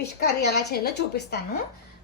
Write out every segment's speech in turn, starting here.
Fish curry ఎలా చేయాలో చూపిస్తాను.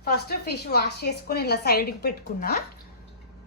ఫస్ట్ ఫిష్ వాష్ చేసుకొని ఇలా సైడ్కి పెట్టుకున్నా.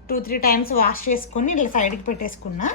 2-3 టైమ్స్ వాష్ చేసుకొని ఇలా సైడ్కి పెట్టేసుకున్నా.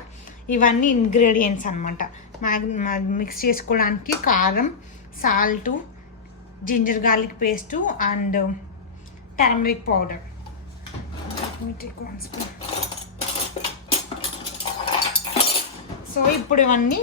ఇవన్నీ ఇంగ్రీడియంట్స్ అనమాట. మిక్స్ చేసుకోవడానికి కారం, salt, ginger garlic paste and turmeric powder. So ఇప్పుడు ఇవన్నీ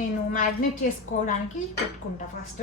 నేను మ్యారినేట్ చేసుకోవడానికి పెట్టుకుంటా. ఫస్ట్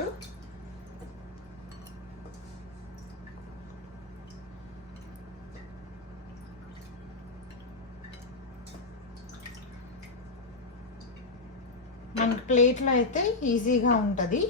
మనకి ప్లేట్లో అయితే ఈజీగా ఉంటుంది.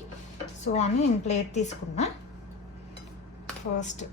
సో అని నేను ప్లేట్ తీసుకున్నా. ఫస్ట్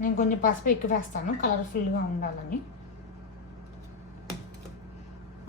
నేను కొంచెం పసుపు ఎక్కువ వేస్తాను కలర్ఫుల్గా ఉండాలని.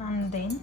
అండ్ దెన్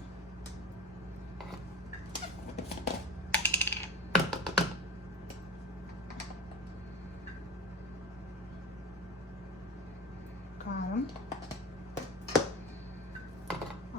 కారం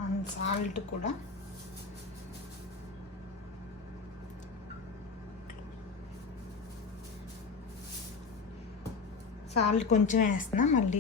అండ్ సాల్ట్ కూడా. సాల్ట్ కొంచెం వేస్తున్నా, మళ్ళీ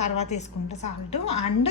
తర్వాత వేసుకుంటా salt. And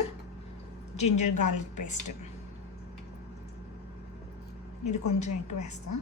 ginger garlic paste ఇది కొంచెం ఎక్కువ వేస్తా.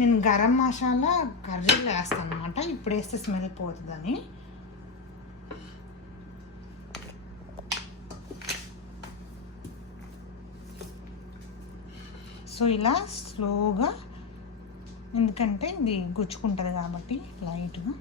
నేను గరం మసాలా కర్రీలో వేస్తాను అనమాట. ఇప్పుడు వేస్తే స్మెల్ పోతుందని. సో ఇలా స్లోగా, ఎందుకంటే ఇది గుచ్చుకుంటుంది కాబట్టి లైట్గా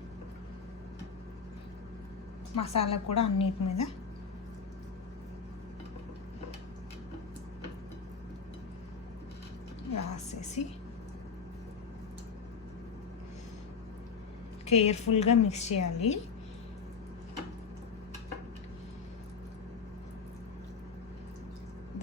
మసాలా కూడా అన్నిటి మీద రాసేసి కేర్ఫుల్గా మిక్స్ చేయాలి.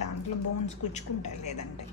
దాంట్లో బోన్స్ గుచ్చుకుంటాయి లేదంటే.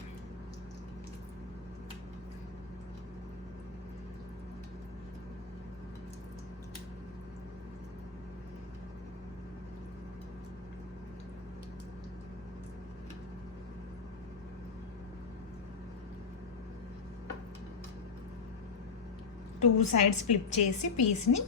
టూ సైడ్స్ ఫ్లిప్ చేసి పీస్ని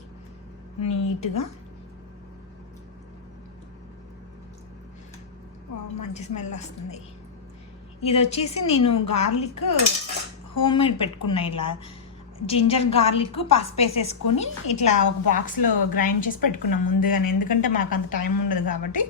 నీట్గా, మంచి స్మెల్ వస్తుంది. ఇది వచ్చేసి నేను గార్లిక్ హోమ్ మేడ్ పెట్టుకున్నా. ఇలా జింజర్ గార్లిక్ పసుపు వేసేసుకొని ఇట్లా ఒక బాక్స్లో గ్రైండ్ చేసి పెట్టుకున్నాం ముందుగానే, ఎందుకంటే మాకు అంత టైం ఉండదు కాబట్టి.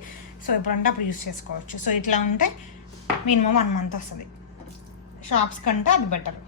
సో ఎప్పుడంటే అప్పుడు యూస్ చేసుకోవచ్చు. సో ఇట్లా ఉంటే మినిమం 1 month వస్తుంది. షాప్స్ కంటే అది బెటర్.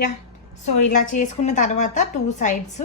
యా, సో ఇలా చేసుకున్న తర్వాత 2 sides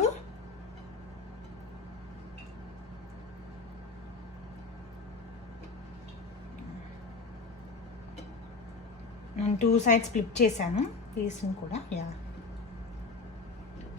నేను 2 sides ఫ్లిప్ చేశాను పీస్ని కూడా. యా,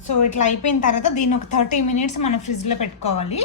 సో ఇట్లా అయిపోయిన తర్వాత దీన్ని ఒక 30 minutes మనం ఫ్రిడ్జ్లో పెట్టుకోవాలి.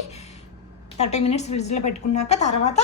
30 minutes ఫ్రిడ్జ్లో పెట్టుకున్నాక తర్వాత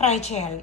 ఫ్రై చేయాలి.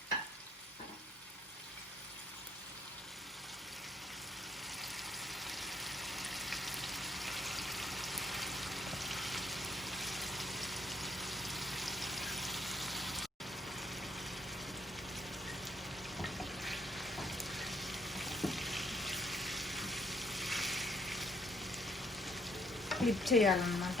ఫ్లిప్ చేయాలన్నమాట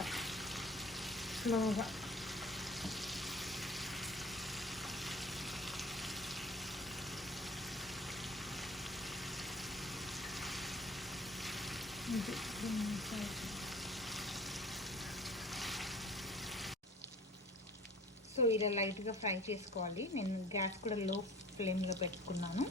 స్లోగా. సో ఇలా లైట్గా ఫ్రై చేసుకోవాలి. నేను గ్యాస్ కూడా లో ఫ్లేమ్లో పెట్టుకున్నాను.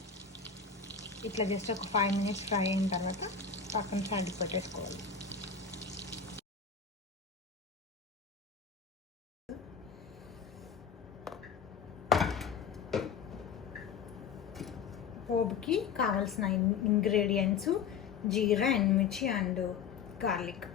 ఇట్లా జస్ట్ ఒక 5 minutes ఫ్రై అయిన తర్వాత పక్కన సైడ్కి పెట్టేసుకోవాలి. పోపుకి కావాల్సిన ఇంగ్రీడియంట్స్ జీరా, ఎండుమిర్చి అండ్ గార్లిక్.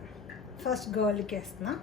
ఫస్ట్ గార్లిక్ వేస్తున్నా.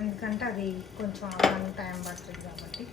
ఎందుకంటే అది కొంచెం అవ్వడానికి టైం పడుతుంది కాబట్టి.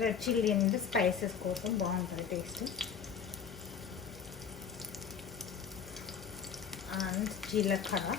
రెడ్ చిల్లీ అనేది స్పైసెస్ కోసం బాగుంటుంది టేస్ట్. అండ్ జీలకర్ర,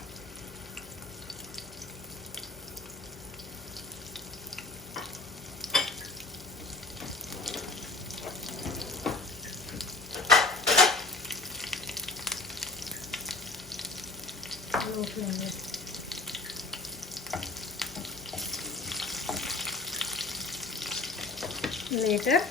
లేటర్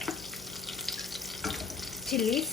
చిల్లీస్,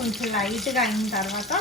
కొంచెం లైట్గా అయిన తర్వాత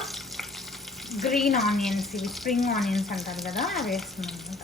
గ్రీన్ ఆనియన్స్, ఇవి స్ప్రింగ్ ఆనియన్స్ అంటారు కదా, అవి వేస్తున్నాం అనమాట.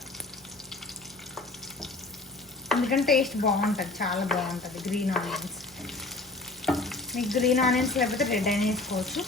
ఎందుకంటే టేస్ట్ బాగుంటుంది, చాలా బాగుంటుంది గ్రీన్ ఆనియన్స్. మీకు గ్రీన్ ఆనియన్స్ లేకపోతే రెడ్ అయినా వేసుకోవచ్చు.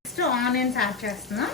నెక్స్ట్ ఆనియన్స్ యాడ్ చేస్తున్నా.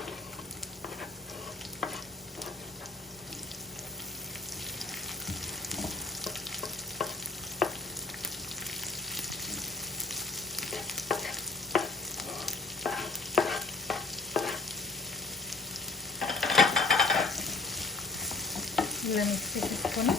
ఇలా మిక్స్ చేసుకొని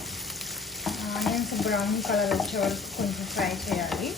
ఆనియన్స్ బ్రౌన్ కలర్ వచ్చే వరకు కొంచెం ఫ్రై చేయాలి.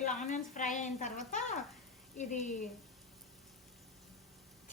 ఇలా ఆనియన్స్ ఫ్రై అయిన తర్వాత ఇది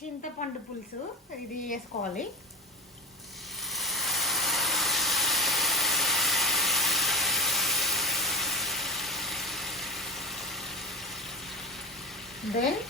చింతపండు పులుసు ఇది వేసుకోవాలి. దెన్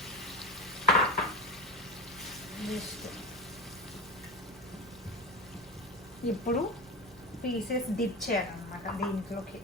ఇప్పుడు పీసెస్ డిప్ చేయాలన్నమాట దీంట్లోకి.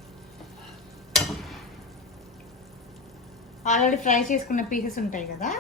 ఆల్రెడీ ఫ్రై చేసుకున్న పీసెస్ ఉంటాయి కదా,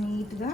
నీట్గా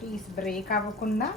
పీస్ బ్రేక్ అవ్వకుండా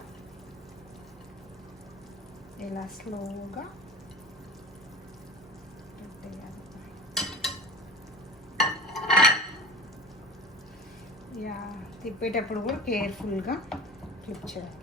ఇలా స్లోగా పెట్టేయాలి. తిప్పేటప్పుడు కూడా కేర్ఫుల్గా ఫ్లిప్ చేయాలి.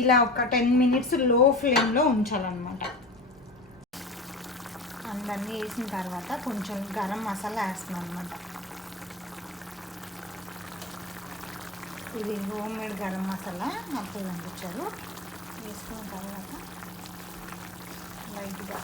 ఇలా ఒక 10 minutes లో ఫ్లేమ్లో ఉంచాలన్నమాట. అందరినీ వేసిన తర్వాత కొంచెం గరం మసాలా వేస్తున్నాం అనమాట. ఇది హోమ్ మేడ్ గరం మసాలా అప్పుడు పంపించారు. వేసుకున్న తర్వాత లైట్గా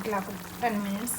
ఇట్లా ఒక 10 minutes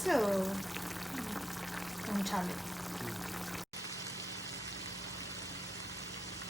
ఉంచాలి.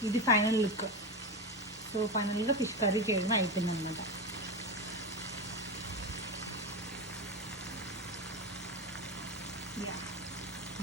ఇది ఫైనల్ లుక్. సో ఫైనల్గా ఫిష్ కర్రీ చేయడం అయిపోయింది అనమాట.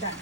డన్.